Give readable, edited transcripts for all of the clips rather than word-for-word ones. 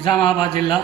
నిజామాబాద్ జిల్లా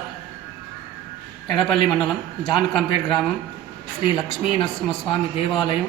ఎడపల్లి మండలం జాన్కంపేట్ గ్రామం శ్రీ లక్ష్మీ నరసింహస్వామి దేవాలయం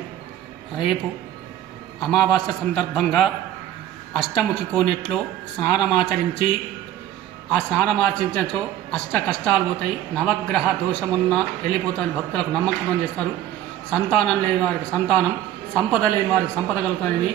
రేపు అమావాస్య సందర్భంగా అష్టముఖి కోనేట్లో స్నానమాచరించి ఆ స్నానమాచరించో అష్ట కష్టాలు పోతాయి, నవగ్రహ దోషమున్న వెళ్ళిపోతాయని భక్తులకు నమ్మకం చేస్తారు. సంతానం లేని వారికి సంతానం, సంపద లేని వారికి సంపద కలుగుతాయని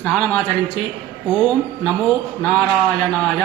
స్నానమాచరించి ఓం నమో నారాయణాయ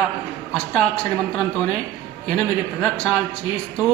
అష్టాక్షరి మంత్రంతోనే 8 ప్రదక్షిణాలు చేస్తూ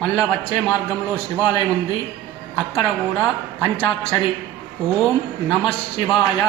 మళ్ళా వచ్చే మార్గంలో శివాలయం ఉంది, అక్కడ కూడా పంచాక్షరి ఓం నమ శివాయ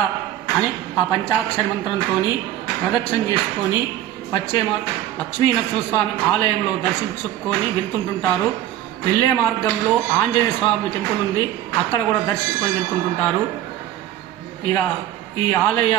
అని ఆ పంచాక్షరి మంత్రంతో ప్రదక్షిణ చేసుకొని వచ్చే లక్ష్మీ నరసింహస్వామి ఆలయంలో దర్శించుకొని వెళ్తుంటుంటారు. వెళ్ళే మార్గంలో ఆంజనేయ స్వామి టెంపుల్ ఉంది, అక్కడ కూడా దర్శించుకొని వెళ్తుంటుంటారు. ఇక ఈ ఆలయ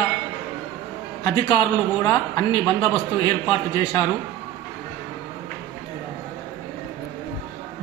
అధికారులు కూడా అన్ని బందోబస్తు ఏర్పాటు చేశారు.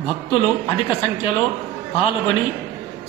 భక్తులు అధిక సంఖ్యలో పాల్గొని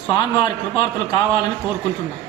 స్వామివారి కృపార్తులు కావాలని కోరుకుంటున్నారు.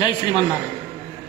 జై శ్రీమన్నారాయణ.